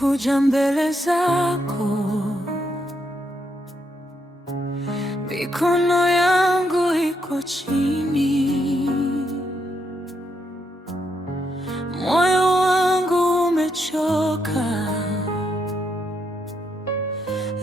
nimekuja mbele zako, mikono yangu iko chini, moyo wangu umechoka,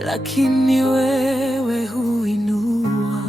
lakini wewe huinua.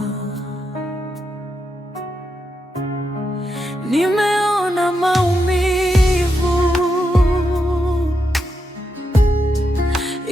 Nimeona maumivu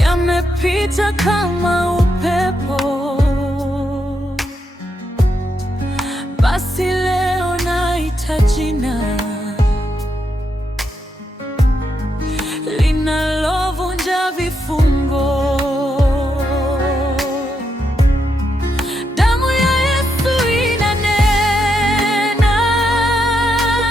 yamepita kama upepo, basi leo naita jina linalovunja vifungo.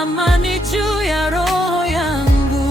Amani juu ya roho yangu.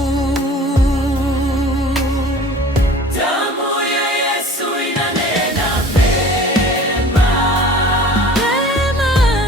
Damu ya Yesu inanena mema.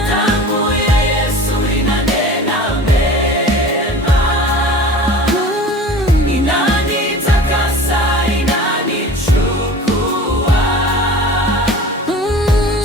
Damu ya Yesu inanena mema. Inanitakasa, inanichukua.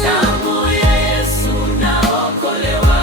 Damu ya Yesu naokolewa.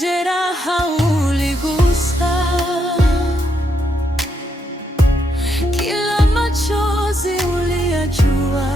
Jeraha uligusa, kila machozi uliyajua.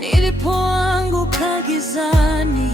Nilipoanguka gizani,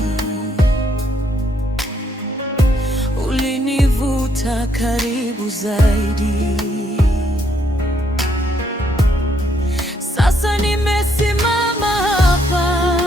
ulinivuta karibu zaidi. Sasa nimesimama hapa,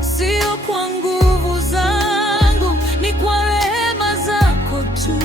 sio kwa nguvu zangu, ni kwa rehema zako tu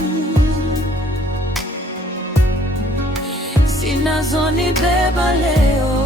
zinazonibeba leo.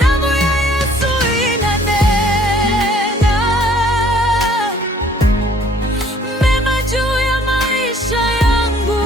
Damu ya Yesu inanena mema juu ya maisha yangu.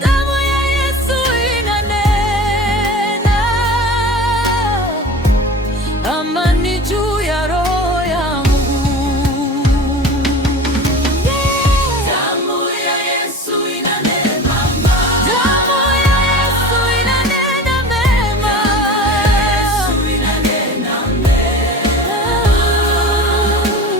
Damu ya Yesu inanena amani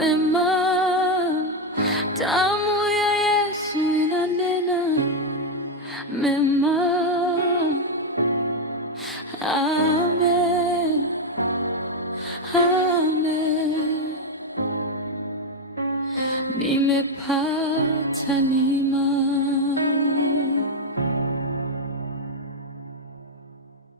mema. Damu ya Yesu inanena mema. Amen, amen. Nimepata